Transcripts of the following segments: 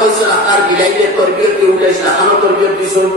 কইছেন আপনার বিলাইয়ের তরবিয়ত কে উঠাইছে এখনো তরবিয়ত দিছেন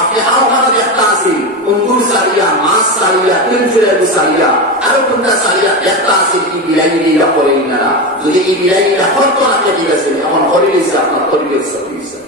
আপনি আওখানা একটা আছে অঙ্গুর সারিয়া মাছ সারিয়া তিনজুরের সারিয়া আরো কোনটা সারিয়া একটা আছে কি বিলাইয়ের করে না যদি এই বিলাইয়ের হত রাখতে দিয়েছেন এখন করে দিয়েছে আপনার তরবিয়ত সহিছে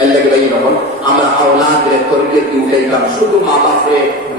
এর লাগে ভাই নবল আমরা আওলাদের তরবিয়ত উঠাইলাম শুধু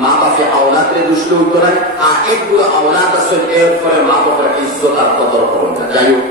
মা বাপে আওলাদের দুষ্ট করে আর একগুলো আওলাদ আছে এর পরে মা বাপের ইজ্জত আর কদর করুন যাই হোক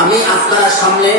আমি আপনার সামনে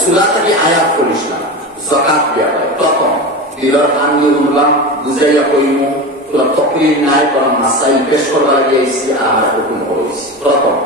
সূরা থেকে আয়াত পড়িলাম যাকাত ব্যাপারে প্রথম দিলর কান নিয়ে উঠলাম বুঝাইয়া কইমু তোরা তকরির নাই কারণ মাসাইল পেশ করবার আগে এসে আমরা হুকুম করেছি প্রথম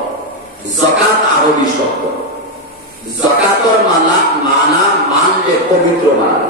যাকাত আরবি শব্দ যাকাতের মানা মানলে পবিত্র মানা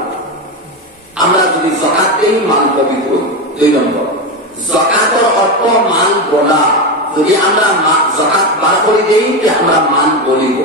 আমরা যদি যাকাত দেই মান পবিত্র দুই নম্বর যাকাতের অর্থ মান বলা যদি আমরা যাকাত বার করে দেই যে আমরা মান বলিব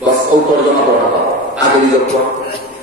বস ও তর্জমা করা দাও আগে লিখব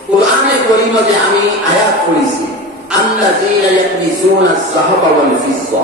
কোরআনে কারীমে যে আমি আয়াত পড়েছি আল্লাযীনা ইয়াকনিজুনা আয-যাহাবা ওয়াল ফিদ্দা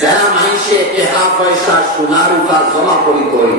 যারা মানুষে টাকা পয়সা সোনা রূপা জমা করে দেয়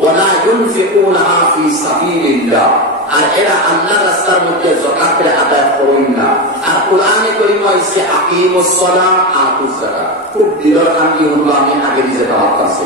ওয়ালা ইউনফিকুনাহা ফি সাবিলিল্লাহ আর এরা আল্লাহর রাস্তার মধ্যে যাকাত আদায় করেন না আর কোরআনে কারীমে আছে আকিমুস সালাহ আতুজ যাকাত খুব দিলর কান দিয়ে হলো আমি আগে দিতে পারতাছি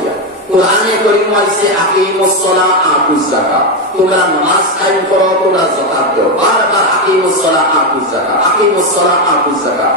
কোরআনে কারীমে আছে আকিমুস সালাহ আতুজ যাকাত তোমরা নামাজ কায়েম করো তোমরা যাকাত দাও বারবার আকিমুস সালাহ আতুজ যাকাত আকিমুস সালাহ আতুজ যাকাত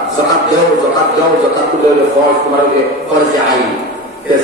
যাকাত দাও যাকাত দিলে ফরজ তোমাকে ফরজে আইন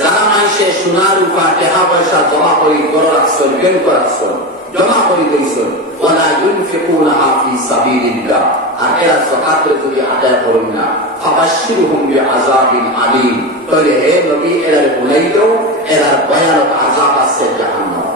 যারা মানুষে সোনা রূপা টাকা পয়সা জমা করে ঘর রাখছেন ব্যাংক রাখছেন জমা করে দিয়েছেন ওয়ালা ইউনফিকুনাহা ফি সাবিলিল্লাহ আর এরা যাকাত যদি আদায় করেন না ফাবাশশিরহুম বিআযাবিন আলীম তাহলে হে নবী এরা বলেই দাও এরা ভয়ানক আযাব আছে জাহান্নাম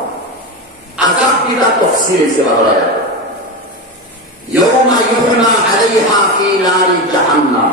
আযাব কিটা তাফসীর হিসেবে বলা যায় ইয়াউমা ইউহমা আলাইহা ফি নারি জাহান্নাম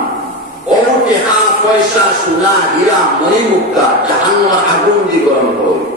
ও টাকা পয়সা সোনা হীরা মণিমুক্তা জাহান্নামের আগুন দিয়ে গরম করবে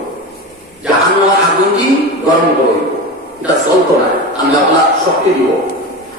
জাহান্নামের আগুন দিয়ে গরম করবে এটা চলতো না আমরা আল্লাহ শক্তি দিব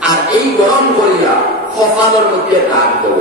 আর এই গরম করিয়া কপালের মধ্যে দাগ দেব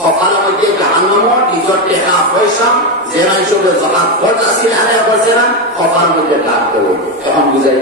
কপালের মধ্যে জাহান্নামের নিজের টাকা পয়সা যে মানুষের যাকাত ফরজ আছে আদায় করছে না কপালের মধ্যে দাগ দেব এখন বুঝাই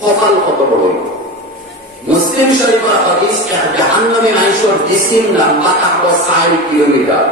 কপাল কত বড় মুসলিম শরীফের হাদিস জাহান্নামে মানুষের জিসিম লম্বা থাকবো 60 কিলোমিটার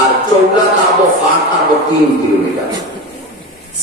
আর চৌড়া থাকবো ফাঁক থাকবো 3 কিলোমিটার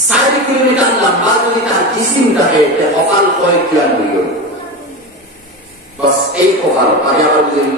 60 কিলোমিটার লম্বা যদি তার জিসিম থাকে কপাল কয়েক কিলোমিটার বস এই কপাল আগে আবার বুঝেন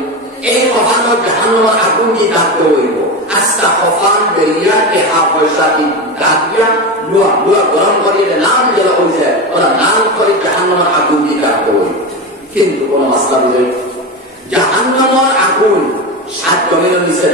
এই কপাল জাহান্নামের আগুন দিয়ে থাকতে হইব আজকা কপাল বেরিয়া টাকা পয়সা দিয়ে ডাকিয়া লুয়া গরম করিয়ে নাম জেলা হয়েছে ওরা নাম করে জাহান্নামের আগুন দিয়ে থাকতে হইব কিন্তু কোন মাসলা বুঝে জাহান্নামের আগুন 7 গমের নিচে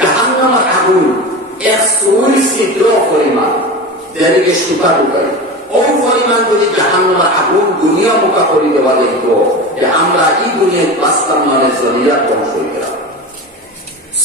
জাহান্নামের আগুন 100 ছিদ্র পরিমাণ দেরিকে সুতা ঢুকাই ওই পরিমাণ যদি জাহান্নামের আগুন দুনিয়া মুখা করে দেওয়া যেত যে আমরা এই দুনিয়ায় বাঁচতাম মানে জলিরা ধ্বংস হয়ে গেলাম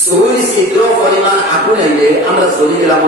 100 ছিদ্র পরিমাণ আগুন এলে আমরা জ্বলি গেলাম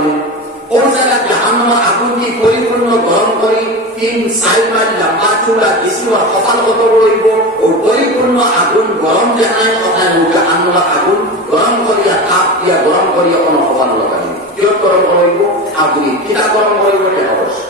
ওই জায়গায় জাহান্নামের আগুন দিয়ে পরিপূর্ণ গরম করি 3-4 মাইল লম্বা চূড়া বিষ্ণুর কপাল কত রইব ও পরিপূর্ণ আগুন গরম জানায় ওখানে জাহান্নামের আগুন গরম করিয়া তাপ দিয়া গরম করিয়া কোন কপাল লাগাই কিরক গরম করব আগুন কিটা গরম করব এটা অবশ্য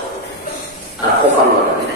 আর কপাল লাগাই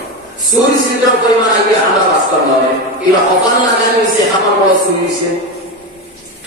সুই ছিদ্র পরিমাণ আগে আমরা বাস্তব নয় এরা কপাল লাগাই হয়েছে আমার বড় সুই হয়েছে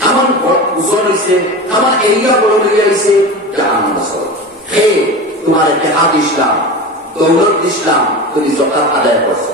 আমার ওজন হয়েছে আমার এরিয়া বড় হয়ে গেছে জাহান্নাম হে তোমার ইতিহাদ ইসলাম দৌলত ইসলাম তুমি যাকাত আদায় করছো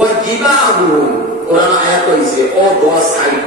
ওই জিবা আগুন কোরআন আয়াত হইছে ও 10 সাইড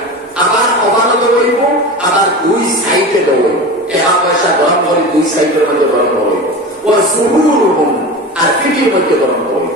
আবার অবানত হইব আবার 2 সাইডে দেব টাকা পয়সা গরম করে 2 সাইডের মধ্যে গরম হইব ও সুহুরুহুম আর পিঠির মধ্যে গরম হইব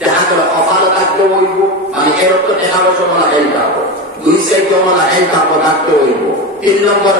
যাহা করে অবানত থাকতে হইব মানে এর তো টাকা পয়সা মানে হেলকা 2 সাইডে মানে হেলকা থাকতে হইব 3 নম্বর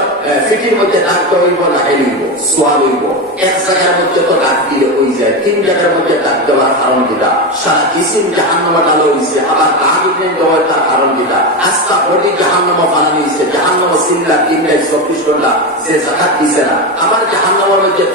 পিঠির মধ্যে থাকতে হইব না হেলিব সোয়াল হইব এক জায়গার মধ্যে তো ডাক দিয়ে হয়ে যায় 3 জায়গার মধ্যে ডাক দেওয়ার কারণ যেটা সারা জিসিম জাহান্নামে ডালো হয়েছে আবার ডাক দিলেন দেওয়ার তার কারণ যেটা আস্তা বডি জাহান্নামে বানানো হয়েছে জাহান্নামে সিল্লা 24 ঘন্টা যে যাকাত দিছে না আবার জাহান্নামের মধ্যে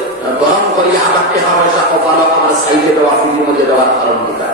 গরম করিয়া আবার টাকা পয়সা কপাল আবার সাইডে দেওয়া ফিল্মের মধ্যে দেওয়ার কারণ যেটা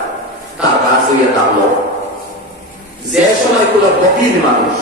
তার কাজ হইয়া থাকলো যে সময় কোনো ফকির মানুষ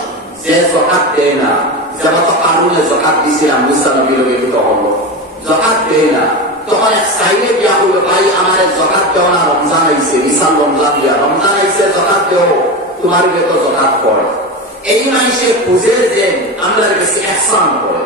যে যাকাত দেয় না যেমন তো কারণে যাকাত দিছিলাম মুসা নবীর হলো দেয় না, তখন এক সাইডে গিয়া বলবে ভাই আমার জকাত দেও না, রমজান আইছে, বিশাল রমজান দিয়া, রমজান আইছে জকাত দেও, তোমার তো জকাত পড়ে। এই মানুষের পুজে যে আমরা কাছে এহসান করে,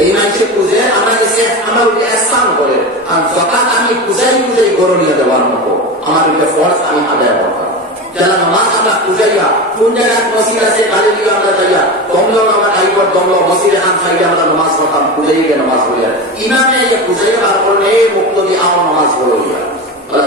এই মানুষের পুজে আমরা কাছে আমার এহসান করে। আর জকাত আমি পূজাই গরু নিয়ে দেওয়ার মতো আমার ফরজ আমি আদায় করতাম। যারা নামাজ আমরা পূজাইয়া কোন জায়গায় মসজিদ আছে গালি দিয়ে আমরা যাইয়া দমলেও আমার টাইপর দমল মসজিদে হাত খাইয়া আমরা নামাজ পড়তাম, পূজাই গিয়ে নামাজ পড়িয়া ইমামে পূজাইয়া বার করলে এই মুক্ত দিয়ে আমার নামাজ পড়িয়া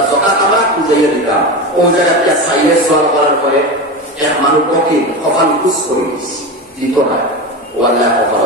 জকাত আমরা পূজাইয়া দিতাম। ওই জায়গাতে সাইলে সোয়াল করার পরে এক মানুষ পক্ষে কপাল খুশ করে দিচ্ছি দিত না, ও আল্লাহ কপাল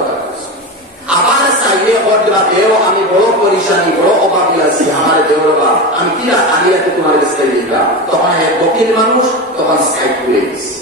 আবার চাইলে দেওয়া দেও আমি বড় পরিশানি বড় অভাব আছি আমার দেওয়া আমি কিনা আলিয়াতে তোমার কাছে দিতাম, তখন এক বকিল মানুষ তখন সাইড করে দিচ্ছি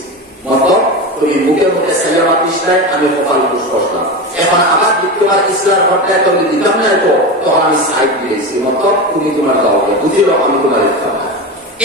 মতো তুমি মুখে মুখে ছেলে মাতিস নাই, আমি কপাল খুশ করতাম। এখন আবার দ্বিতীয়বার ইসলাম ঘটনায় তুমি দিতাম না তো তখন আমি সাইড দিয়েছি মতো তুমি তোমার দাও বুঝিল আমি তোমার দিতাম না।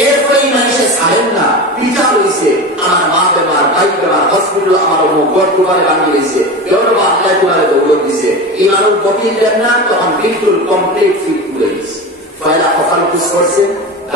এরপরে মানুষের ছাড়েন না, পিঠা রয়েছে আমার মা বেমার ভাই বেমার হসপিটাল আমার গড় তোমারে বানিয়ে রয়েছে আল্লাহ তোমারে দৌড় দিছে, এই মানুষ বকিল দেন না তখন বিলকুল কমপ্লিট ফিট তুলে দিচ্ছে। পয়লা কপাল খুশ করছে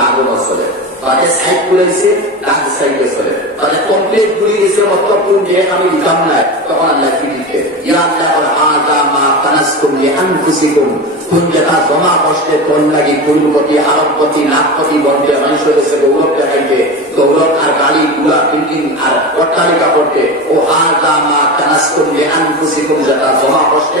আগুন চলে, তাদের সাইড খুলেছে তাদের সাইডে চলে, তাদের কমপ্লিট ঘুরে গেছে মতো কোন যে আমি দিতাম না তখন আল্লাহ ফিরিতে ইয়া আল্লাহ আযা মা তানাসকুম লিআনফুসিকুম, কোন যেটা জমা কষ্টে কোন লাগি কুলপতি আরবপতি লাখপতি বন্ধে মানুষের কাছে গৌরব দেখাইতে গৌরব আর গাড়ি গুলা বিল্ডিং আর অট্টালিকা করতে ও আযা মা তানাসকুম লিআনফুসিকুম যেটা জমা কষ্টে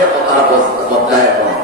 তারা বদলায় কোন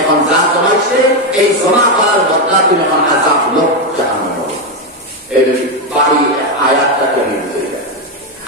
এখন যা জমাইছে এই জমা করার বদলা তুমি এখন আযাব লোক জাহান্নাম এই বাড়ি আয়াতটাকে নিয়ে যায়।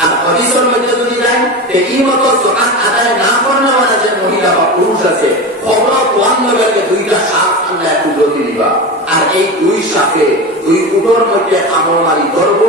আর হাদিসের মধ্যে যদি যাই এই মতো জকাত আদায় না করার যে মহিলা বা পুরুষ আছে খবর কোয়ান্নবেগে দুইটা সাপ আল্লাহ একটু গতি দিবা, আর এই দুই সাপে দুই উটোর মধ্যে আমল মারি করব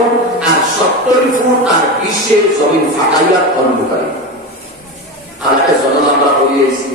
আর 70 ফুট আর 20 জমিন ফাটাইয়া অন্ধকারী আরেকটা জনল আমরা করিয়েছি,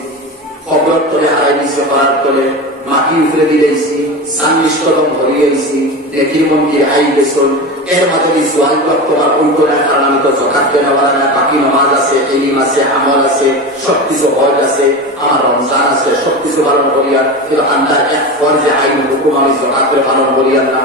খবর তলে হারাই দিচ্ছে করার তলে মাটি উপরে দিয়েছি, সান্নিশ কদম ধরিয়েছি, দেখির মন দিয়ে আই গেছল। এর মাঝে সোয়াল তোমার ওই করে কারণ আমি তো জকাত দেওয়া না, বাকি নামাজ আছে, এলিম আছে, আমল আছে, সবকিছু হজ আছে, আমার রমজান আছে, সবকিছু পালন করিয়ার কিন্তু আল্লাহর এক ফরজে আইন হুকুম আমি জকাত পালন করিয়ার না।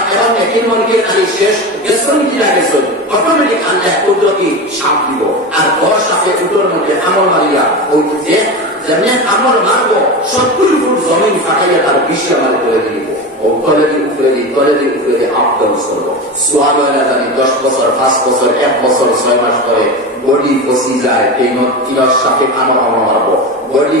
এখন একই মনকে খালি শেষ গেছন কিনা গেছন অটোমেটিক আল্লাহ কুদরতি সাপ দিব, আর 10 সাপে উটোর মধ্যে আমল মারিয়া ওই যে যেমনি আমল মারবো 70 ফুট জমিন ফাটাইয়া তার 20 মারে করে দিব ও তলে উপরে দিয়ে আপডাউন করবো। সোয়াল হয় না জানি 10 বছর 5 বছর 1 বছর 6 মাস করে বডি ফসি যায়, এই কিনার সাথে আমল মারবো বডি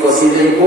ফসি যাইব।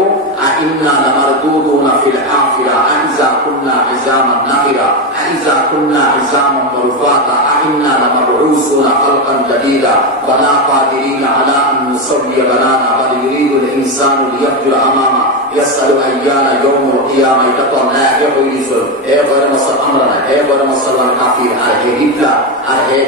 আইন্না লামারদুদুনা ফিল আখিরা আইজা কুন্না ইজামান নাহিরা আইজা কুন্না ইজামান মারফাতা আইন্না লামাবউসুনা খালকান জাদীদা ওয়ালা কাদিরিনা আলা আন নুসাওয়িয়া বানানা বাল ইউরিদুল ইনসানু লিয়াফজুর আমামা ইয়াসআলু আইয়ানা ইয়াউমুল কিয়ামা। এটা তো না হে হইছিল হে বড় মসল আমরা না হে বড় মুসলমান কাফির আর হে হিটলার আর হে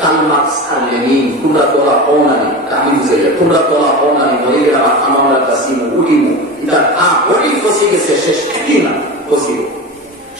কালমার্কস আর লেনিন তোমরা তোলা পৌনানি আমি বুঝে তোমরা তোলা পৌনানি মরে গেলাম আমরা কাসিমু উঠিমু এটা বডি ফসি গেছে শেষ একই না ফসি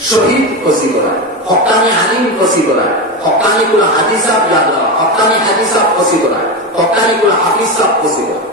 শহীদ ফসি করা হকানি আলিম ফসি করা হকানি গুলো হাদিস সাহেব ইয়াদ রাখা হকানি হাদিস সাহেব ফসি করা হকানি গুলো হাফিজ সাহেব ফসি করা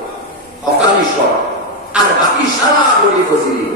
হকানি সব আর বাকি সারা বডি ফসি দিব।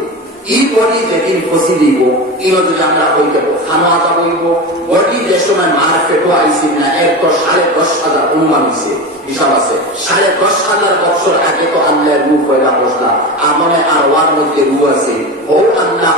এই বডি যেদিন ফসি দিব এই যদি আমরা হয়ে যাবো খানোয়াটা বইব বডি যে সময় মার ফেটো আইসি না 10,000 অনুমান হয়েছে হিসাব আছে 10,000 বছর আগে তো আল্লাহ রূপ পয়দা করছে আর মনে আরওয়ার মধ্যে রূপ আছে ও আল্লাহ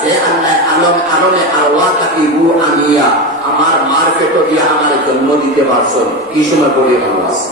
যে আল্লাহ আলমে আরওয়া তাকে রূপ আনিয়া আমার মার ফেটো দিয়ে আমার জন্ম দিতে পারছেন এই সময় বডি ভালো আছে।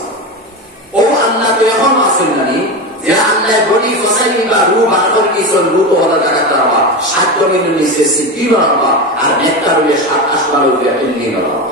ও আল্লাহ তো এখন আছেন নানি যে আল্লাহ বডি ফসাইনি বা রূপ আদর কিসন রূপ হওয়ার জায়গাটা আমার 7 জমিনের নিচে সিদ্ধি নড়াবা আর একটা রইলে 7 আসমানের উপরে এমনি নড়াবা।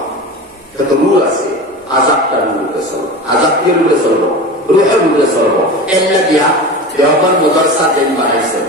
এটা তো রূপ আছে আজাবটা রূপে চলবো আজাবকে রূপে চলবো রূপের রূপে চলবো এমনি দিয়া দেওয়ার মদরসা দেন বানাইছেন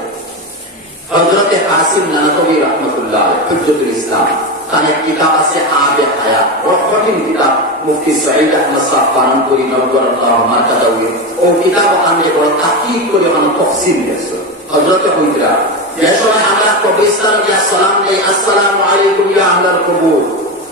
হযরতে কাসিম নানতবী রাহমাতুল্লাহ হুজ্জতুল ইসলাম তার এক কিতাব আছে আবে হায়াত বড় কঠিন কিতাব মুফতি সঈদ আহমদ সাহেব পানপুরি নববরল্লাহ মারকাদাউই ও কিতাব আমি বড় তাকিদ করে মানে তফসিল দিয়েছে হযরতে হুজরা যে সময় আমরা কবরস্থানে গিয়ে সালাম দেই আসসালামু আলাইকুম ইয়া আহলাল কবর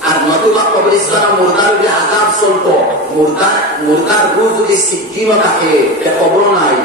আর নতুবা কবরস্থানে মুরদার যে আযাব চলতো মুরগার রু যদি সিদ্ধিও থাকে এটা কবর নাই,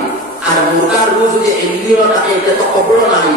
আর মুরগার রু যদি এমনিও থাকে এটা তো কবর নাই।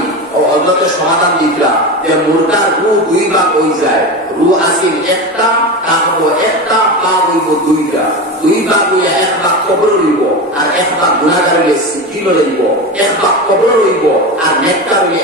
অল্পতে সমাধান দিতরা যে মুরগার রু দুই ভাগ হয়ে যায়, রু আসিল একটা, তা হবো একটা, পা হইব দুইটা, দুই ভাগ হইয়া এক ভাগ কবর রইব, আর এক ভাগ গুণাগার হইলে সিদ্ধিও রইব, এক ভাগ কবর রইব, আর নেকটার হইলে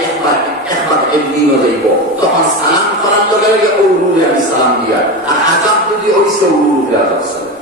এক ভাগ এমনিও রইব। তখন সালাম করার লগে লগে ও রুলে আমি সালাম দিয়া, আর আজাব যদি ওইসে ও রুলে আজাব সালাম।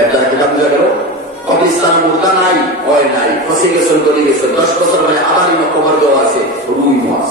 এটা কিতাব বুঝা গেল। কবরিস্তান মুরগা নাই, হয় নাই, ফসে গেছেন, গলি গেছেন, 10 বছর পরে আবার ইমা কবর দেওয়া আছে, রুই মাছ,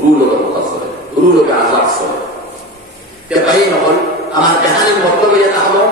রু লোকের কথা চলে, রু লোকে আজাব চলে। ভাই নহল আমার কাহানির মতলব এটা হলো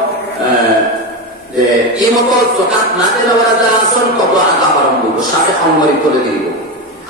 যে এই মতো জকাত না দিলে ওরা যারা আসল কত আজাব আরম্ভ হইব, সাথে সংবারিত করে দিব।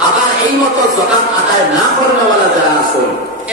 আবার এই মতো জকাত আদায় না করলে ওরা যারা আসল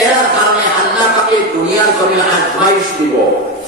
এর কারণে আল্লাহ পাকে দুনিয়ার জমিনে আজমাইশ দিব,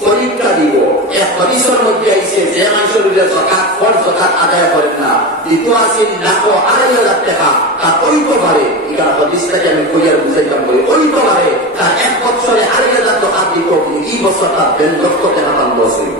পরীক্ষা দিব। এক হাদিসের মধ্যে আইছে যে মানুষের যাকাত ফরজ যাকাত আদায় করেন না, দ্বিতীয় আছে লাখ 2,500 টাকা তার ওইতে পারে। এটা হাদিসটাকে আমি কইয়ার বুঝাইতাম বলে ওইতে পারে তার 1 বছরে 2,500 টাকা দিত, এই বছর তার 1 লক্ষ টাকা তার লস হইব।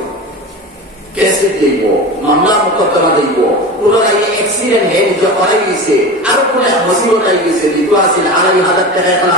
কেসে দিব, মামলা মোকদ্দমা দিব, কোন অ্যাক্সিডেন্ট হয়ে নিজে করাই গেছে, আরো কোন মুসিবত আই গেছে, দ্বিতীয় আছে 2,500 টাকা এখন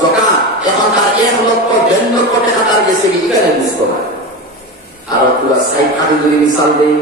যাকাত, এখন তার 1 লক্ষ 1.5 লক্ষ টাকা তার গেছে, এখানে বুঝতে পারে। আর পুরা সাইড কাটি যদি মিশাল দেয়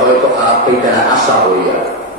হয়তো খারাপ হইতে আশা হইয়া।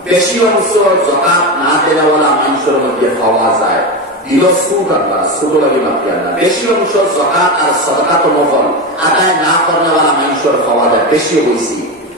বেশি অংশ যাকাত না দেওয়ালা মানুষের মধ্যে পাওয়া যায়, দিল সুখ আল্লাহ, ছোট লাগে মাতি আল্লাহ। বেশি অংশ যাকাত আর সাদাকাত নফল আদায় না করেওয়ালা মানুষের পাওয়া যায়। বেশি হয়েছি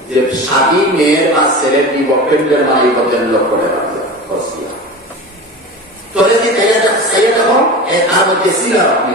যে স্বাধীন মেয়ের বা ছেলের দিব পেন্ডের মালিক 1.5 লক্ষ টাকা তোরে যে চাইয়া দেখো তার মধ্যে ছিল আপনি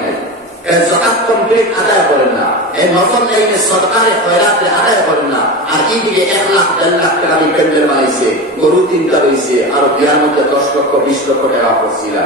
যাকাত কমপ্লিট আদায় করেন না, এই নফল লাইনে সরকারে খয়রাতে আদায় করেন না, আর এইদিকে 1 লাখ 1.5 লাখ টাকা দিয়ে প্যান্ডেল বানাইছে, গরু 3টা রয়েছে, আর বিয়ার মধ্যে 10 লক্ষ 20 লক্ষ টাকা পড়ছিল।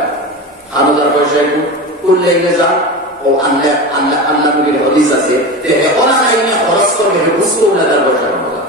আনাদার পয়সা কোন লাইনে যা ও আল্লাহ নবীর হাদিস আছে যে ওরা লাইনে খরচ করবে বুঝবো না তার পয়সা কমলা।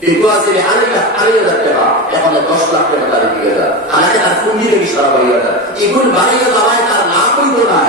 কিন্তু আছে 2,500 টাকা, এখন 10 লাখ টাকা তার দিকে যায়, আলাকে তার পুঁজি থেকে সারা বাড়িয়ে যায়। এগুলো বাড়িয়ে যাওয়ায় তার না হইব না,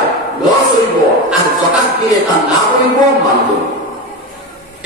লস হইব, আর যাকাত দিলে তার না হইব মানব।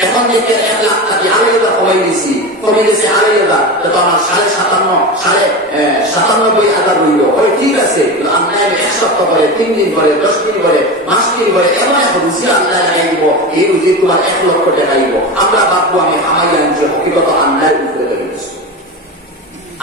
এখন দেখে 1 লাখ টাকা 2,500 কমাই দিছি, কমে গেছে 2,500, তো আমার 97,500 হইল। ওই ঠিক আছে, আমরা 1 সপ্তাহ পরে, 3 দিন পরে, 10 দিন পরে, মাস দিন পরে, এমন এক রুচি আল্লাহ লাগাইব, এই রুচি তোমার 1 লক্ষ টাকা আইব। আমরা ভাববো আমি খামাই আনছি, হকিকত আল্লাহ উপরে লাগিয়েছি,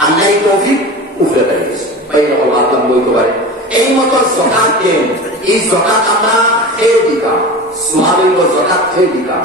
আল্লাহ তৌফিক উপরে লাগিয়েছে। ভাই এরকম আল্লাহ বলতে পারে। এই মতো যাকাত দেন, এই যাকাত আমরা খেয়ে দিতাম, সোহাবিব যাকাত খেয়ে দিতাম,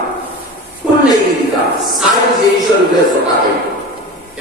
কোন লেগে দিতাম সাইড যে ঈশ্বরের যাকাত হইত।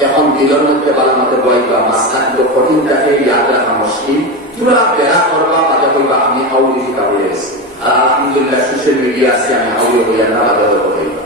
এখন দিলের মধ্যে বালা মতে বইবা মাসলা কিন্তু কঠিনটাকে ইয়াদ রাখা মুশকিল। পুরা বেড়া করবা বাজা কইবা আমি আউলি শিখা হয়ে গেছি, আর আলহামদুলিল্লাহ সোশ্যাল মিডিয়া আছে, আমি আউলি হইয়া না বাজা হইবা।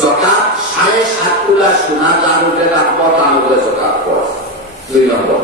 যাকাত 7.5 তোলা সোনা যার উপরে রাখবো তার উপরে যাকাত খরচ। 2 নম্বর,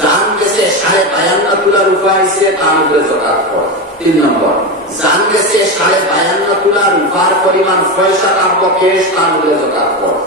জান গেছে 52.5 তোলার রূপা হয়েছে তার উপরে যাকাত খরচ। 3 নম্বর, জান গেছে 52.5 তোলা রূপার পরিমাণ পয়সা রাখবো কেশ তার উপরে যাকাত খরচ।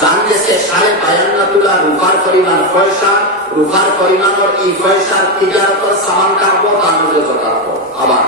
জান গেছে 52.5 তোলা রূপার পরিমাণ পয়সা, রূপার পরিমাণের এই পয়সার তিজারতের সামান রাখবো তার উপরে যাকাত খরচ। আবার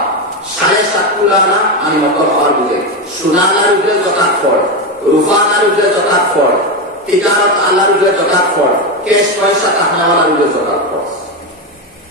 7.5 তোলা না, আমি মতলব আর বুঝে সোনার উপরে যাকাত খরচ, রূপার উপরে যাকাত খরচ, তিজারত আল্লাহর উপরে যাকাত খরচ, কেশ পয়সা কাহনাওয়ালার উপরে যাকাত খরচ।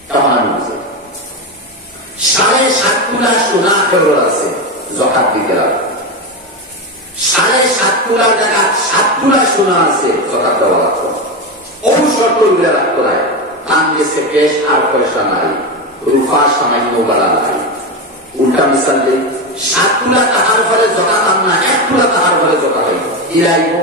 তখন আমি বুঝি 7.5 তোলা সোনা খরচ আছে যাকাত দিতে লাগে, 7.5 তোলার জায়গায় 7 তোলা সোনা আছে যাকাত দেওয়া লাগতো। ওই শর্ত উল্লেখ রাখতে হয়, কান গেছে কেশ আর পয়সা নাই, রূপা সামান্য বেলা নাই। উল্টা মিশাল দেই 7 তোলা তাহার ফলে যাকাত আনা, 1 তোলা তাহার ফলে যাকাত হইব। ইরাইব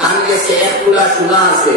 কান গেছে 1 তোলা সোনা আছে,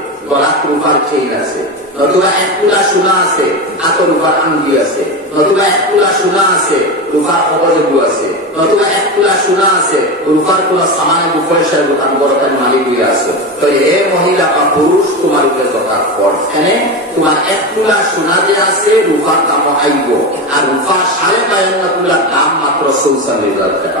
গলাত রূপার চেইন আছে, নতুবা 1 তোলা সোনা আছে, হাতের রূপার আঙ্গি আছে, নতুবা 1 তোলা সোনা আছে, রূপার অবজেবু আছে, নতুবা 1 তোলা সোনা আছে, রূপার কোন সামান্য পয়সার দোকান বড়টার মালিক হয়ে আছে। তো এ মহিলা বা পুরুষ তোমার উপরে যাকাত খরচ। এনে তোমার 1 তোলা সোনা যে আছে রূপার দাম আইব, আর রূপার 52.5 তোলার দাম মাত্র 44,000 টাকা,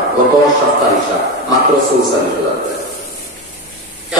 গত সপ্তাহ হিসাব মাত্র 44,000 টাকা।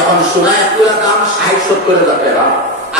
এখন সোনা 1 তোলার দাম 60-70,000 টাকা,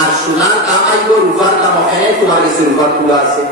আর সোনার দাম আইব রূপার দাম, ওখানে তোমার কাছে রূপার তুলা আছে,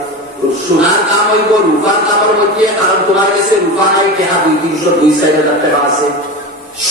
সোনার দাম হইব রূপার দামের মধ্যে, কারণ তোমার কাছে রূপা নাই টাকা 200-300 202 সাইডে টাকা আছে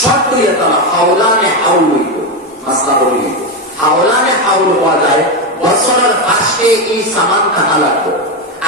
শর্ত দিয়ে তারা হাওলানে হাউল হইব মাসলা হইব হাওলানে হাউল হওয়া যায় বছরের ফার্স্টে এই সামান টাকা লাগবে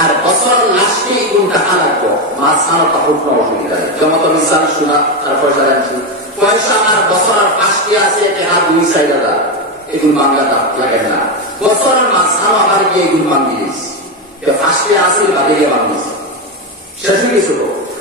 আর বছরের লাস্টে কোন টাকা লাগবে মাঝখানে তখন কোনো অসুবিধা নেই যেমন তো মিসাল শোনা আর পয়সা রাখছি পয়সা আর বছরের ফার্স্টে আছে টাকা 2 সাইডে এগুলো বাংলা দাম লাগে না বছরের মাঝখানে আবার গিয়ে এগুলো বাঙ্গি দিয়েছি ফার্স্টে আসি বাদে গিয়ে বাঙ্গিয়েছি শেষ হয়ে গেছিল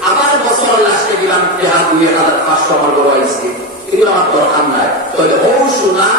আবার বছরের লাস্টে গেলাম টাকা 2,500 আমার বড় আইসি এগুলো আমার দরকার নাই তাহলে ও শোনা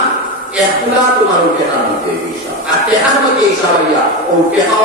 একগুলা তোমার ও টাকার মধ্যে হিসাব আর টাকার মধ্যে হিসাব হইয়া ও টাকা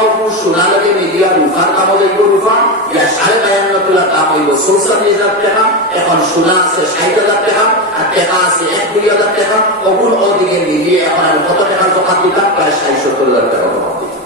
শোনা লাগে মিডিয়া রুফার কাম হইব রুফা ইয়া 52 তোলা দাম হইব 47,000 টাকা এখন শোনা আছে 60,000 টাকা আর টাকা আছে 1,000 টাকা ওগুলো ওদিকে মিলিয়ে এখন আমি কত টাকা জকাত দিতাম প্রায় 60-70,000 টাকা জকাত দিতাম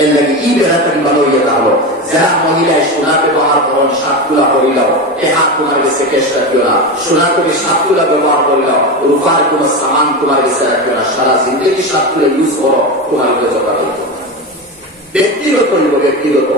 এর লাগে ই বেড়াতে ভালো হইয়া তাহলো যারা মহিলায় সোনা ব্যবহার করেন 7 তুলা করিলাও টাকা তোমার কাছে ক্যাশ রাখিও না সোনা করে 7 তুলা ব্যবহার করিলাও রূপার কোন সামান তোমার কাছে রাখিও না সারা জিন্দগি 7 তুলা ইউজ করো তোমার কাছে জকাত হইব ব্যক্তিগত হইব ব্যক্তিগত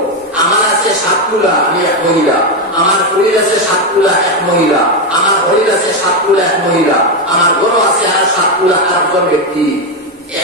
আমার আছে 7 তুলা আমি এক মহিলা আমার শরীর আছে 7 তুলা এক মহিলা আমার শরীর আছে 7 তুলা এক মহিলা আমার ঘর আছে আর 7 তুলা আরেকজন ব্যক্তি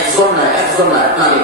একজন না মানে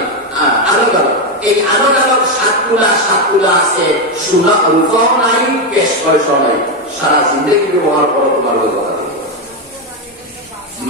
আলাদা এই আলাদা 7 তুলা আছে সোনা রূপাও নাই ক্যাশ পয়সা নাই সারা জিন্দগি ব্যবহার করো তোমার কাছে জকাত হইব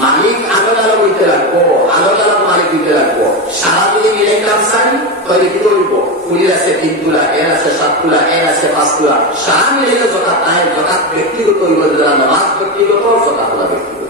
মালিক আলাদা হইতে রাখবো আলাদা মালিক দিতে রাখবো সারা যদি মিলে কাজ চাই তাহলে কি করব ফুলির আছে 3 তুলা এর আছে 7 তুলা এর আছে 5 তুলা সারা মিলে জকাত নাই জকাত ব্যক্তিগত হইব যারা নামাজ ব্যক্তিগত জকাত হলো ব্যক্তিগত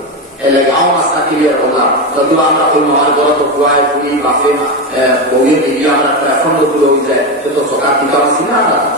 এর লাগে আমার সাথে ক্লিয়ার হলাম যদিও আমরা ওই মহার বড় তো কুয়ায় ফুলি বাফে বউয়ের দিকে আমরা এখন গুলো হয়ে যায় তো জকাত দিতে পারছি না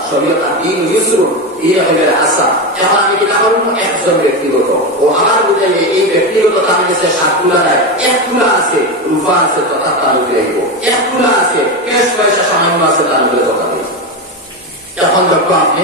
শরীয়ত দিন ইউসরুন এই হলে আসা এখন আমি কিনা করব একজন ব্যক্তিগত ও আমার বুঝাইলে এই ব্যক্তিগত তার কাছে 7 তুলা নাই 1 তুলা আছে রূপা আছে জকাত তার উপরে আইব 1 তুলা আছে ক্যাশ পয়সা সামান্য আছে তার উপরে জকাত হইব এখন দেখো আপনি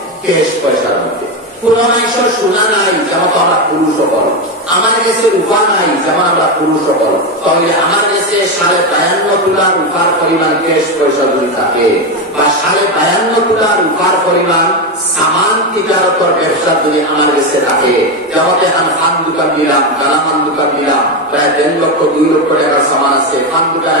ক্যাশ পয়সার মধ্যে কোন মানুষের সোনা নাই যেমন তো আমরা পুরুষ সকল আমার কাছে রূপা নাই যেমন আমরা পুরুষ সকল তাহলে আমার কাছে 52.5 তুলা রূপার পরিমাণ ক্যাশ পয়সা যদি থাকে বা 52.5 তুলা রূপার পরিমাণ সামান তিজারতর ব্যবসা যদি আমার কাছে থাকে যেমন এখন ফান দোকান দিলাম গালামান দোকান দিলাম প্রায় 1.5 লক্ষ 2 লক্ষ টাকার সামান আছে ফান দোকানে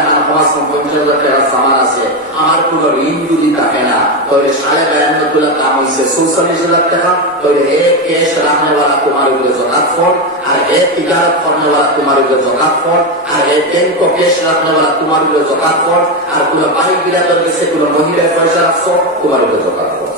এখন 50,000 টাকার সামান আছে আমার কোন ঋণ যদি থাকে না তাহলে 52.5 তুলা দাম হয়েছে 47,000 টাকা তাহলে এক ক্যাশ রাখনেওয়ালা তোমার উপরে জকাত ফর আর এক তিজারত করনেওয়ালা তোমার উপরে জকাত ফর আর এক ব্যাংক ক্যাশ রাখনেওয়ালা তোমার উপরে জকাত ফর আর কোন বাইক বিলাতের কাছে কোন মহিলার পয়সা রাখছো তোমার উপরে জকাত ফর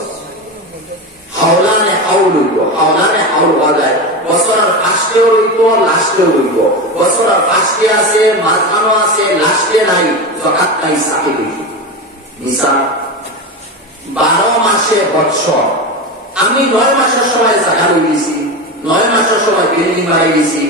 হাওলানে হাউল হইব হাওলানে হাউল হওয়া যায় বছরের ফার্স্টেও হইব লাস্টেও হইব বছরের ফার্স্টে আছে মাঝখানো আছে লাস্টে নাই জকাত নাই সাথে হইব মিসাল 12 মাসে বৎসর আমি 9 মাসের সময় জায়গা লই দিছি 9 মাসের সময় বিল্ডিং বাড়াই দিছি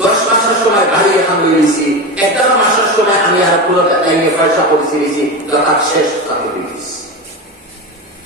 10 মাসের সময় গাড়ি এখন লই দিছি 11 মাসের সময় আমি আর পুরো টাইমে পয়সা পড়ছি দিছি জকাত শেষ সাথে দিছি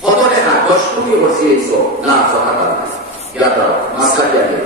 কত টাকা 10 কোটি পড়ছি দিছো না জকাত না ইয়াদ রাখো মাসকা দিয়ে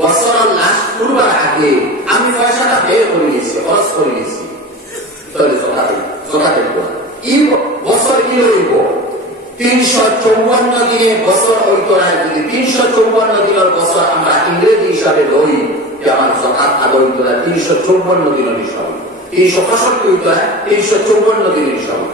বছরের লাস্ট পুরবার আগে আমি পয়সাটা ব্যয় করে দিয়েছি খরচ করে দিয়েছি তাহলে জকাত দেব এই বছর কি হইব 354 দিনে বছর হইতো না যদি 354 দিনের বছর আমরা ইংরেজি হিসাবে লই যে আমার জকাত আদায় হইতো না 354 দিনের হিসাবে 365 হইতো না 354 দিনের হিসাবে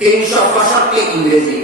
365 ইংরেজি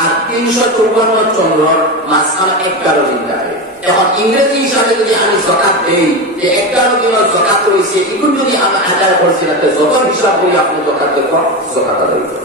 আর 354 চন্দ্রর মাঝখানে 11 দিন থাকে এখন ইংরেজি হিসাবে যদি আমি জকাত দেই যে 11 দিনের জকাত রয়েছে এগুলো যদি আমরা আদায় করছি না যত হিসাব করি আপনি জকাত দেখো জকাত আদায় হইতো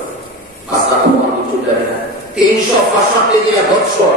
মাসটা তোমার কিছু জানে না 365 দিনে বছর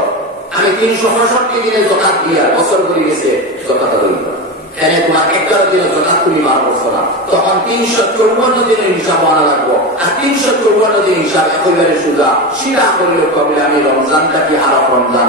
আমি 365 দিনে জকাত দিয়া বছর করে গেছে জকাত আদায় হইতো এখানে তোমার 11 দিনে জকাত তুমি মার করছো না তখন 354 দিনের হিসাব আনা লাগবো আর 354 দিন হিসাব একেবারে সোজা সিরা করলে কবে আমি রমজানটাকে আরো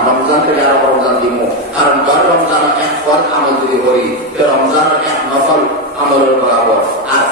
রমজানটাকে আরো রমজান দিব কারণ রমজান এক ফল আমল যদি করি রমজানের এক নফল আমলের বরাবর আর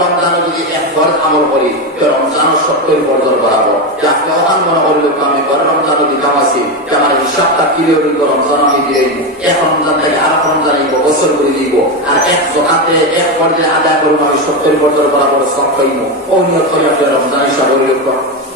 রমজান যদি এক ফল আমল করি রমজানের 70 ফরজ বরাবর আপনি ওখান মনে করলে আমি রমজান দিতাম আছি আমার হিসাবটা ক্লিয়ার হইব রমজান আমি দিয়ে এক রমজান থেকে আরো রমজান বছর করে দিব আর এক জকাতে এক পর্যায়ে আদায় করবো আমি 70 ফরজ বরাবর সব পাইব ও নিয়ত করে আপনি রমজান হিসাব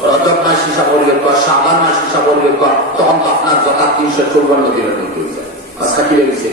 রজব মাস হিসাব করলে শাবান মাস হিসাব করলে তখন তো আপনার জাকাত 354 দিনের মধ্যে হয়ে যায়। মাসটা কি লেগেছে?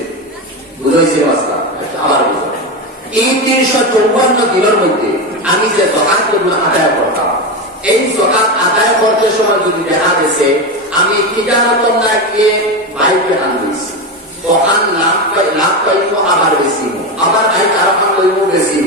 বুঝাইছে মাসটা? আবার বুঝা, এই 354 দিনের মধ্যে আমি যে জাকাত গুলো আদায় করতাম, এই জাকাত আদায় করতে সময় যদি দেখা গেছে আমি তিজারতন না গিয়ে বাইকে আন দিয়েছি, তখন লাভ পাইব, আবার বেশি আবার বাইক আরো খান লইব বেশি,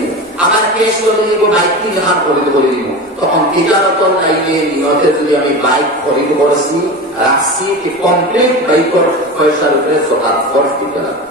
আবার কেস করে নিব, বাইক 3 খান খরিদ করে দিব, তখন তিজারতন আইলে নিয়তে যদি আমি বাইক খরিদ করেছি রাখছি কি কমপ্লিট বাইকের পয়সার উপরে জাকাত খরচ দিতে লাগে।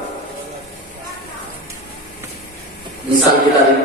মিসাল কেটা দিন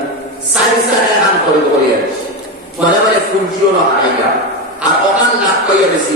4 খান খরিদ করে আসছি, বলে বলে ফুলছিও না হাইগা, আর ওখান লাভ পাইয়া বেশি,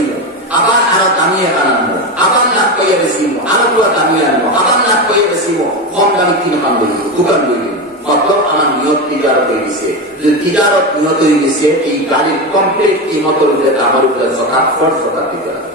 আবার আরো দামিয়ে আনবো, আবার লাভ পাইয়া বেশি, আরো পুরো দামিয়ে আনবো, আবার লাভ পাইয়া বেশি, কম দামি 3 খান বইব, দোকান বইব। মতলব আমার নিয়ত তিজারত হয়ে গেছে, যদি তিজারত নিয়ত হয়ে গেছে এই গাড়ির কমপ্লিট কিমতের উপরে আমার উপরে জাকাত ফরজ জাকাত দিতে হবে।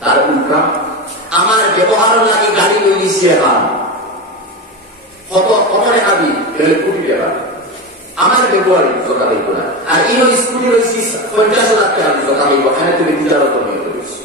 তার উল্টা আমার ব্যবহার লাগে গাড়ি লই নিছি, এখন কত টাকা দিই? 1 কোটি টাকা আমার ব্যবহারে জাকাত দিব না। আর এই স্কুটি লইছি 50,000 টাকা জাকাত দিব, এখানে তুমি তিজারত নিয়ত করেছো।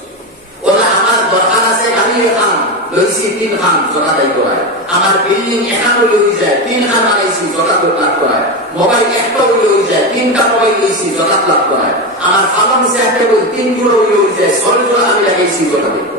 ওরা আমার দরকার আছে গাড়ি এখন লইছি 3 খান জাকাত দিব না, আমার বিল্ডিং এখানে লই যায় 3 খান আনাইছি জাকাত লাভ করায়, মোবাইল একটা লই যায় 3টা মোবাইল লইছি জাকাত লাভ করায়, আমার ফার্মাসি একটা বই 3 জোড়া লই যায় 6 জোড়া আমি লাগাইছি জাকাত দিব।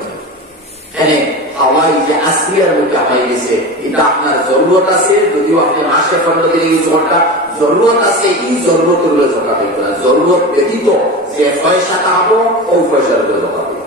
এনে হাওয়াই যে আসলিয়ার মধ্যে হয়ে গেছে, এটা আপনার জরুরত আছে, যদিও আপনি মাসে 15 দিন ইউজ করটা জরুরত আছে, এই জরুরতের উপরে জাকাত দিব না। জরুরত ব্যতীত যে পয়সা খাবো ওই পয়সার উপরে জাকাত দিব।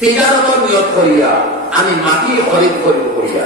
তিজারত নিয়ত করিয়া আমি মাটি খরিদ করিয়া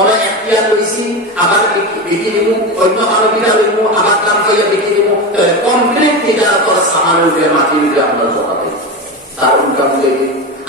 অনেক এখতিয়ার লইছি, আবার বিক্রি দিব, অন্য আরো বিঘা লইব, আবার দাম পাইয়া বিক্রি দিব, কমপ্লিট তিজারতর সামানের উপরে মাটির উপরে আপনার জাকাত দিব। তার উল্টা বুঝে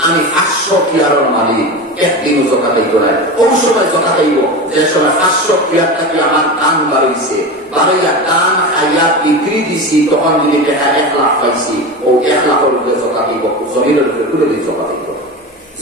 আমি 500 কিয়ারের মালিক, একদিনও জাকাত দিব না। ওই সময় জাকাত দিব যে সময় 500 কিয়ার থাকি আমার দান বাড়িয়েছে, বাড়াইয়া দান খাইয়া বিক্রি দিছি, তখন যদি টাকা 1 লাখ পাইছি, ও 1 লাখের উপরে জাকাত দিব, জমিনের উপরে পুরো দিন জাকাত দিব।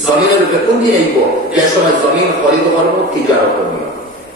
জমিনের উপরে কোন দিন আইব? যে সময় জমিন খরিদ করবো তিজারত করবো।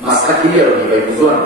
মাছটা ক্লিয়ার হই ভাই, বুঝুন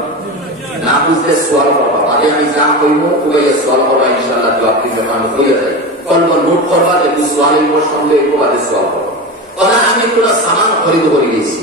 না? বুঝলে সোয়াল করবা, আগে আমি যা কইব ওই সোয়াল করবা, ইনশাআল্লাহ জবাব দিতে মানুষ হইয়া যায়। কল্প নোট করবা, দেখবো সোয়াল এর সঙ্গে বাদে সোয়াল করবো। ওরা আমি পুরো সামান খরিদ করে দিয়েছি,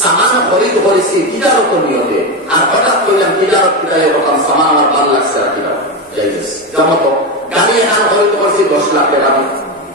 সামান খরিদ করেছি তিজারত নিয়তে, আর হঠাৎ করলাম তিজারত কিতালে এরকম সামান আমার ভালো লাগছে না, তিজারত যাই যেমন তো গাড়ি এখন খরিদ করছি 10 লাখ টাকা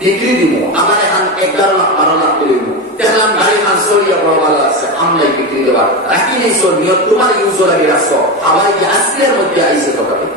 বিক্রি দিব, আবার এখন 11 লাখ 12 লাখ করে দিব, দেখলাম গাড়ি খান সরিয়া বড় ভালো আছে, আমলাই বিক্রি দেওয়ার রাখি নেই, নিয়ত তোমার ইউজ লাগে রাখছো, আবার এই আসলের মধ্যে আইসে টাকা দিব,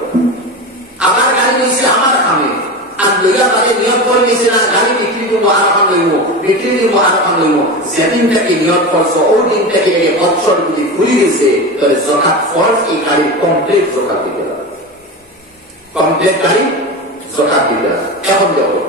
আবার গাড়ি নিয়েছে আমার খামে, আর লইয়া বাড়ি নিয়ত করে নিয়েছে না গাড়ি বিক্রি দিব আরো খান লইব, বিক্রি দিব আরো খান লইব, যেদিন থেকে নিয়ত করছো ওই দিন থেকে বছর যদি ঘুরে গেছে, তাহলে জাকাত ফরজ, এই গাড়ির কমপ্লিট জাকাত দিতে হবে, কমপ্লিট গাড়ি জাকাত দিতে হবে। এখন দেখো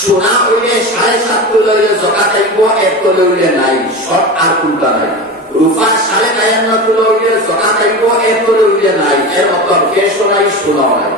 সোনা হইলে 7.5 তোলা হইলে জাকাত আইব, 1 তোলা হইলে নাই, শর্ট আর উল্টা নাই। রূপা 52.5 তোলা হইলে জাকাত আইব, 1 তোলা হইলে নাই, এর মতলব কেশও নাই সোনাও নাই।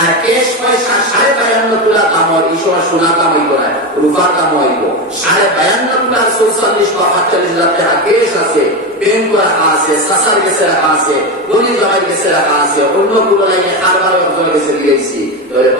আর কেশ পয়সা 52.5 তোলা দাম হয়, এই সময় সোনা দাম হইব না, রূপার দাম হইব 52.5 তোলার 44 লাখ টাকা কেশ আছে, ব্যাংক রাখা আছে, সাসার গেছে রাখা আছে, দলিল জমাই গেছে রাখা আছে, অন্য গুলো লাইনে কারবার অঞ্চলে গেছে দিয়েছি,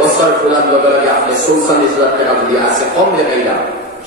বছর তোলার লগে লগে আপনি 44 লাখ টাকা যদি আছে কম দেখাইলাম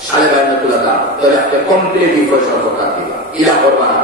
52.5 তোলা দাম, তাহলে আপনি কমপ্লিট পয়সা দরকার দিবা, ইয়া করবা না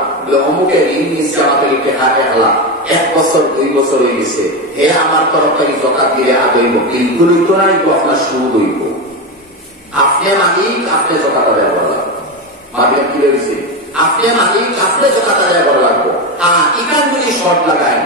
অমুকে ঋণ নিচ্ছে আমাদের টাকা 1 লাখ, 1 বছর 2 বছর হয়ে গেছে, হে আমার তরফ থেকে জাকাত দিলে আদইব, বিলকুল হইতো না, কিন্তু আপনার সুদ হইব, আপনি মালিক আপনি জাকাত আদায় করা লাগবে, ভাবেন কি হয়েছে, আপনি মালিক আপনি জাকাত আদায় করা লাগবে। এখান যদি শর্ট লাগায়,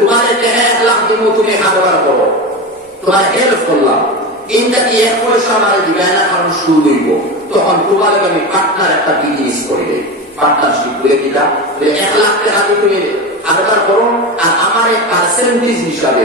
তোমার টাকা 1 লাখ দিব, তুমি খাবার করো, তোমার হেল্প করলাম, এইটা কি 1 পয়সা আমার দিবে না, কারণ সুদ হইব, তখন তোমার আমি পার্টনার একটা বিজনেস করে দেয়, পার্টনারশিপ করে দিলাম, 1 লাখ টাকা তুমি আদায় করো, আর আমার পার্সেন্টেজ হিসাবে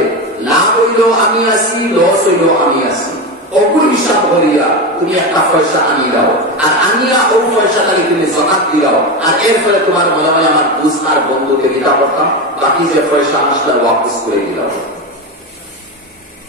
লাভ হইল আমি আসি, লস হইল আমি আসি, অকুল হিসাব করিয়া তুমি একটা পয়সা আনি দাও, আর আনিয়া ওই পয়সাটাকে তুমি জাকাত দিলাও, আর এর ফলে তোমার মনে হয় আমার বুঝ আর বন্ধুকে দিতে পারতাম, বাকি যে পয়সা আসলে ওয়াপস করে দিলাম,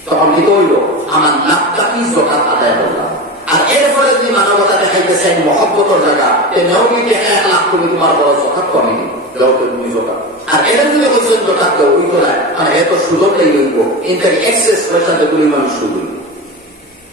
তখন কি হইল আমার লাভটা কি জাকাত আদায় করলাম। আর এর ফলে যদি মানবতা দেখাইতে চাই মহব্বতের জায়গা নেওয়াকে 1 লাখ তুমি তোমার বড় জকাত কমে দাও তো তুমি জকাত আর এটা যদি বলছেন জকাত দাও ওই তোলায় মানে এত সুদরটাই লইব ইনকার এক্সেস পয়সা যেগুলি মানুষ সুদ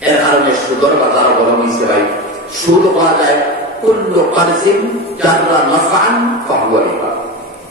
এর কারণে সুদর বাজার বড় হয়েছে ভাই সুদ পাওয়া যায় কুল্লু কারজিন জাররা নাফআন ফাহুয়া রিবা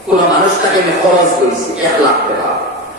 কোন মানুষটাকে আমি খরচ করেছি 1 লাখ টাকা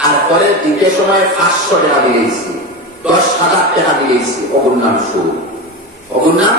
আর পরে দ্বিতীয় সময় 500 টাকা দিয়েছি 10,000 টাকা দিয়েছি ওগুর নাম সুদ ওগুর নাম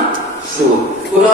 সুদ কোন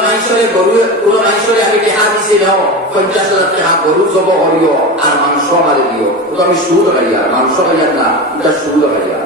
মানুষের আমি টাকা দিছি নাও 50,000 টাকা গরু জব করিও আর মাংস মারে দিও তো আমি সুদ খাইয়া মাংস খাইয়া না এটা সুদ খাইয়া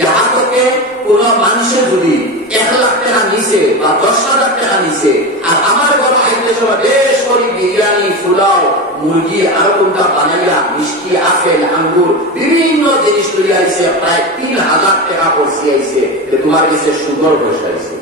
ইহা থেকে কোন মানুষের যদি 1 লাখ টাকা নিছে বা 10,000 টাকা নিছে আর আমার ঘরে আইতে সময় বেশ করে বিরিয়ানি ফুলাও মুরগি আরো কোনটা বানাইয়া মিষ্টি আপেল আঙ্গুর বিভিন্ন জিনিস তৈরি আইছে প্রায় 3,000 টাকা পড়ছি আইছে তোমার কাছে সুন্দর পয়সা আইছে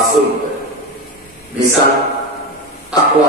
আসল মিসাল তাকওয়া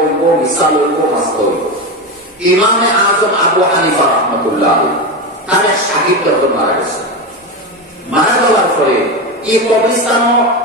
হইব মিসাল হইব মাস্ত হইব ইমামে আজম আবু হানিফা রাহমাতুল্লাহ তার এক শাগির্দ মারা গেছে মারা যাওয়ার পরে এই কবরস্থান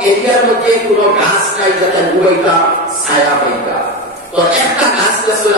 এরিয়ার মধ্যে কোন গাছ নাই যাতে উড়াইতা ছায়া পাইতা তো একটা গাছ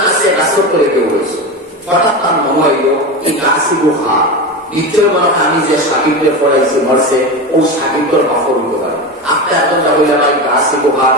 আছে গাছের করে কেউ হয়েছে হঠাৎ তার মনে হইল এই গাছই গুহা নিশ্চয় মনে আমি যে সাকিবদের পড়াইছি মরছে ও সাকিবদের বাফর হইতে পারে আপনি এখন হইলে ভাই গাছই গুহা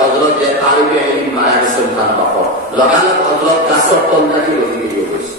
হজরত যে তারিখে মারা গেছেন তার বাফর লগালগ হজরত গাছের তলটাকে রোদি দিয়ে হয়েছে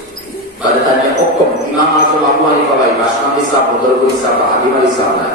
বাদে তার অক্ষম ইমাম আজম আবু হানিফা ভাই বাসকান্দি সাহেব বদরপুরি সাহেব হালিম আলী সাহেব নাই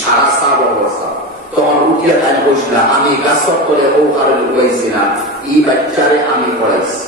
সারা সাহেব অবস্থা তখন উঠিয়া তাই বসলা আমি গাছর করে ও হারে লুকাইছি না এই বাচ্চারে আমি পড়াইছি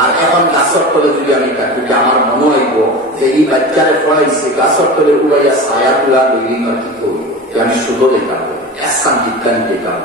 আর এখন গাছর তলে যদি আমি থাকি আমার মনে হইব যে এই বাচ্চারে পড়াইছি গাছর তলে উড়াইয়া ছায়া তুলা লইলি না কি করি আমি শুধু দেখাব একসান বিজ্ঞান দেখাব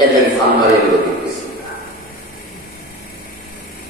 এর লাগে ফাল মারে এগুলো দেখতেছি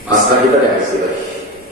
মাস্টারিটা দেখাইছি ভাই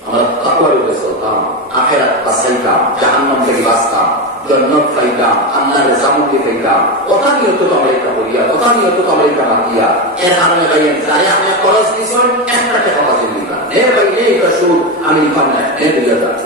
আমরা তাকওয়ার উপরে চলতাম আখিরাত বাঁচাইতাম জাহান্নাম থেকে বাঁচতাম জান্নাত পাইতাম আল্লাহর জামুকে পাইতাম কথা নিয়ত তো আমরা এটা করিয়া কথা নিয়ত তো আমরা এটা মাতিয়া এর কারণে ভাইয়েন যারা আপনি খরচ দিয়েছেন একটা টাকা বাঁচে দিবেন নে ভাই এটা সুদ আমি লিখাম না নে দিয়ে যান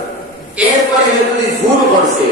এরপরে যদি ভুল করছে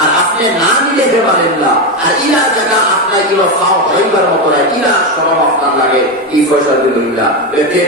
আর আপনি না নিলে পারেন না আর ইরা জায়গা আপনার এগুলো ফাও হইবার মতো না ইরা সরম আপনার লাগে এই পয়সা দিল না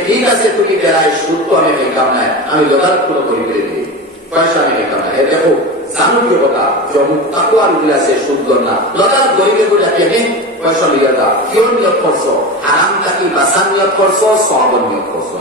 ঠিক আছে তুমি বেড়ায় সুদ তো আমি লিখাম না আমি লোকাল কোনো করি করে দিই পয়সা আমি লিখাম না দেখো জানুকে কথা যেমন তাকওয়ার উল্লাসে সুন্দর না লতার গরিবে গুলা কেনে পয়সা লিয়া দা কেউ নিয়োগ করছো হারাম থাকি বাসান নিয়োগ করছো সবন নিয়োগ করছো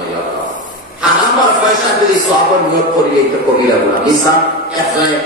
হারাম আর পয়সা যদি সবন নিয়োগ করি এই তো কবিরা গুলা মিশা একজনে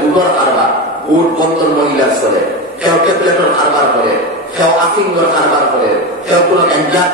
বুড়োর কারবার বুট বন্তর মহিলার চলে কেউ ট্যাবলেটের কারবার করে কেউ আফিংর কারবার করে কেউ কোন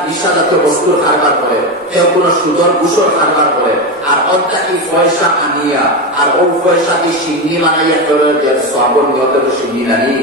নিশা জাতীয় বস্তুর কারবার করে কেউ কোন সুদর ঘুষর কারবার করে আর অন্তাকি পয়সা আনিয়া আর ও পয়সা কি সিন্নি বানাইয়া করে সবন নিহত সিন্নি নানি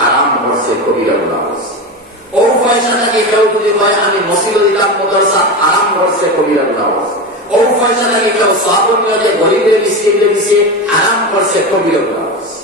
হারাম করছে কবিরা গুণা করছে ও পয়সাটাকে কেউ যদি হয় আমি মসিল দিলাম মদরসা হারাম করছে কবিরা গুণা করছে ও পয়সাটাকে কেউ সবন নিহতে গরিবের মিসকিনদের দিছে হারাম করছে কবিরা গুণা করছে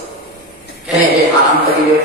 হ্যাঁ এই হারাম থাকিবে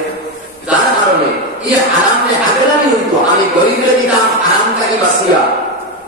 যার কারণে এই হারামে আগেরানি হইতো আমি গরিবের দিলাম হারাম থাকি বাসিয়া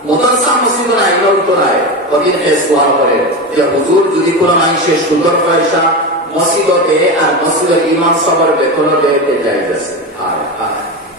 মদরসা মসজিদ না এগুলো হইতো না কদিন সোয়াল করে যে হুজুর যদি কোনো মানুষের সুন্দর পয়সা মসজিদতে আর মসজিদের ইমাম সাহেবের বেতন দিতে যাইতেছে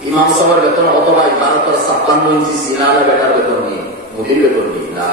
ইমাম সাহেবের বেতন অথবা 12-53 ইঞ্চি সিনারা বেটার বেতন নিয়ে মুদির বেতন নিয়ে না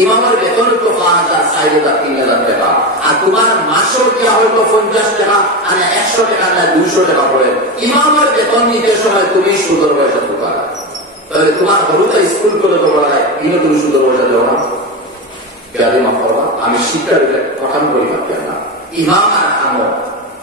ইমামের বেতন তো 5,000 4,000 3,000 টাকা আর তোমার মাসও দেওয়া হয়তো 50 টাকা আর 100 টাকা না 200 টাকা পড়ে ইমামের বেতন নিতে সময় তুমি সুন্দর পয়সা ঢোকা তাহলে তোমার হরুতা স্কুল করে দেওয়া যায় কিন্তু তুমি সুন্দর পয়সা দেওয়া না বেড়াদি মাফ করবা আমি শিক্ষার গঠন করি না ইমাম আর খামো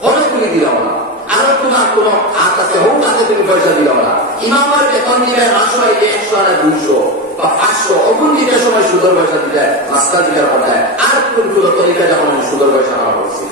অনেকগুলি দিলাম না আরো তোমার কোন হাত আছে হোক হাতে তুমি পয়সা দিলাম না ইমামের বেতন দিলে মাসও 100 আর 200 বা 500 অগুন দিতে সময় সুন্দর পয়সা দিতে মাস্টার দিতে পাঠায় আর কোন কোন তরিকা যখন সুন্দর পয়সা আমার করছি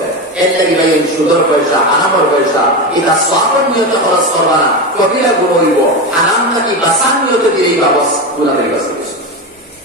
এর লাগে ভাই সুন্দর পয়সা আরামের পয়সা এটা সবন নিয়ত খরচ করবা না কবিরা গুণ হইব আরাম নাকি বাসান নিয়ত দিয়েই বাবস গুণাদের কাছে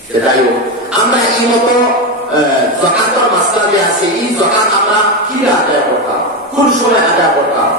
সেটাই হোক আমরা এই মতো জাকাতের মাসলা যে আছে এই জাকাত আমরা কি আদায় করতাম কোন সময় আদায় করতাম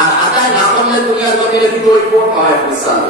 আর আদায় না করলে দুনিয়ার জমিনে কি হইব হয় মিসাল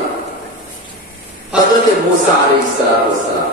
হযরত মুসা আলাইহিস সালাম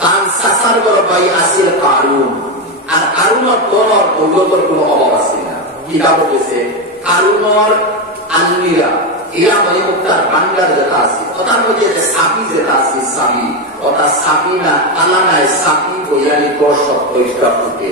তার সাসার বড় ভাই আসিল কারুন আর কারুনের দলর দৌলতের কোনো অভাব আছে না কিতাব বলছে কারুনের আলমিরা হীরা মণিমুক্তার ভান্ডার যেটা আছে ওটার মধ্যে যে সাবি যেটা আছে সাবি ওটা সাবি না তালা নাই সাবি বইয়ালি দর্শক পরিষ্কার ফুটে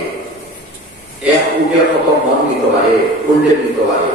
এক উঠে কত মন নিতে পারে উল্টে নিতে পারে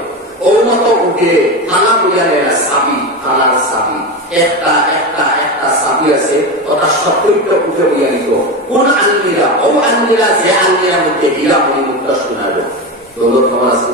ও মতো উঠে থানা বইয়ালে সাবি থানার সাবি একটা একটা একটা সাবি আছে ওটা সত্যটা উঠে বইয়া নিত কোন আলমিরা ও আলমিরা যে আলমিরার মধ্যে হীরা মণিমুক্তা শোনালো দৌলত খবর আছে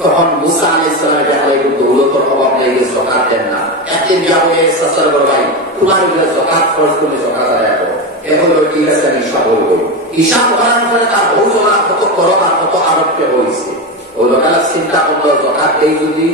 তখন মুসা আলাইহিস সালাম দেখা গেল দৌলতের অভাব নেই যাকাত দেন না এতে যাবে সাসার ভাই তোমার উপরে যাকাত খরচ করে যাকাত আদায় করো এখন ঠিক আছে হিসাব হইব হিসাব করার পরে তার বহু জনা কত করো আর কত আরোপে হয়েছে ওই লোকেরা চিন্তা করলো যাকাত এই যদি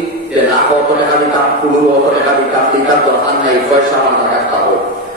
লাখ টাকা দিতাম 15 টাকা দিতাম দিতাম দরকার নাই পয়সা আমার টাকা পাবো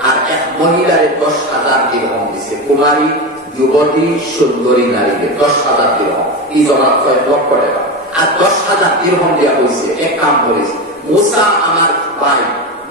আর এক মহিলারে 10,000 দিরহাম দিছে কুমারী যুবতী সুন্দরী নারীকে 10,000 দিরহাম এই জমা 6 লক্ষ টাকা আর 10,000 দিরহাম দেওয়া হয়েছে এক কাম করেছে মুসা আমার ভাই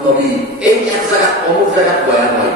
নবী এই এক জায়গা অমুক জায়গা বয়ান হয়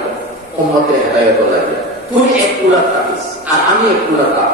উম্মতের হেদায়েত লাগে তুমি এক কুলা থাকিস আর আমি এক কুলা থাক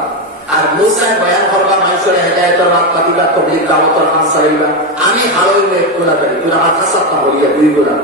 আর মুসা বয়ান করবা মানুষের হেদায়েতের রাত পাতিবা তবলিগ দাওয়াতের কাম চালাইবা আমি হালইলে এক কুলা থাকি তুমি আমার কাছাটা হইয়া দুই গুলা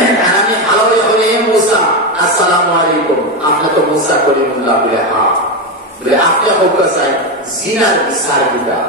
আর আমি হালই হইলে মুসা আসসালামু আলাইকুম আপনি তো মুসা করিমুল্লাহ বলে হ্যাঁ বলে আপনি হোক চাই জিনার বিচার দিবা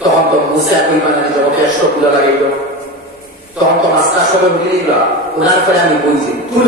তখন তো মুসা কইবা না জগতে 100 কুলা লাগাইল তখন তো মাস্টা সবে মিলিবা ওনার পরে আমি বলছি তুই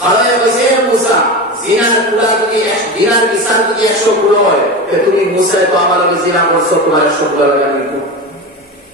খালায় কইছে মুসা জিনার কুলা যদি জিনার বিচার যদি 100 কুলা হয় তুমি মুসা তো আমার লগে জিনা করছো তোমার 100 কুলা লাগাই দিব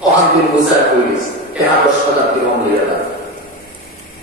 তখন তুমি মুসা কইলিস এটা 10,000 দিরহাম লইয়া দাও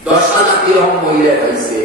10,000 দিরহাম মহিলা হইছে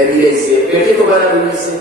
এদিয়েছে পেটে তো বাইরে হইছে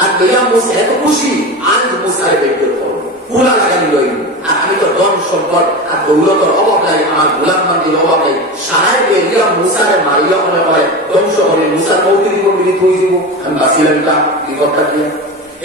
আর গয়া মুসা এত খুশি আজ মুসার বেকতে করো পুরা লাগানি লইল আর আমি তো ধন সম্পদ আর দৌলতের অভাব নাই আমার গোলাম বান্দির অভাব নাই সারাই বেরিয়া মুসারে মারিয়া মনে করে ধ্বংস করে মুসার মৌতির উপর মিলিত হয়ে যাব আমি বাঁচিলাম তা বিপদটা দিয়ে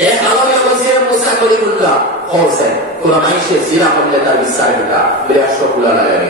এক আলোয় বলছে মুসা কলিমুল্লাহ হোসেন কোন মানুষের জিনা করলে তার বিচার দিতা বলে 100 কুলা লাগানি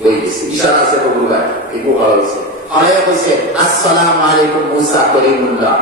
বই দিছে ইশারা আছে তো গুলা এই বোকা হয়েছে আলাইয়া কইছে আসসালামু আলাইকুম মুসা কলিমুল্লাহ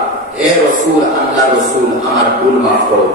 এ রাসূল আল্লাহ রাসূল আমার ভুল maaf করো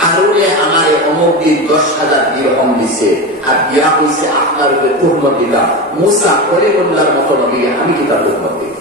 কারণে আমার অমুক দিন 10,000 দিরহাম দিছে আর দিয়া কইছে আপনার উপরে তুহমত দিলা মুসা কলিমুল্লাহর মত নবী আমি কি তার তুহমত দিই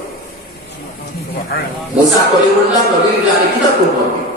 মুসা কলিমুল্লাহ নবীর জানি কি তার তুহমত দিই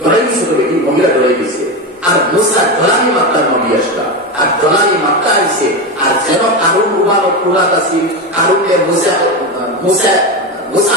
ধরাই দিছে তো কি মহিলা ধরাই দিছে আর মুসা ধরানি মাত্রার নবী আসলা আর ধরানি মাত্রা আইছে আর যেন কারণ উবাল পুরাত আছে কারণে মুসা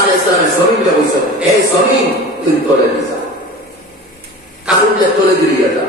আলাইহিস সালামের জমিনকে বলছে এই জমিন তুই তোলে দিছা কারণে তোলে দিয়ে যা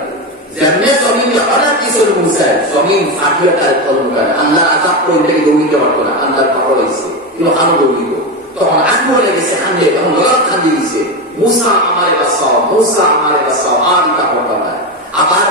যেমনে জমিনে অনেক কিছু মুসা জমিন ফাটিয়াটার কলম করে আল্লাহ আযাব করলে দৌড়িতে পারতো না আল্লাহর পাগল হইছে কিন্তু আনো দৌড়িত তখন আগুন লেগেছে কান্দে তখন গলাত কান্দি দিছে মুসা আমারে বাঁচাও আর তা করতাম না আবার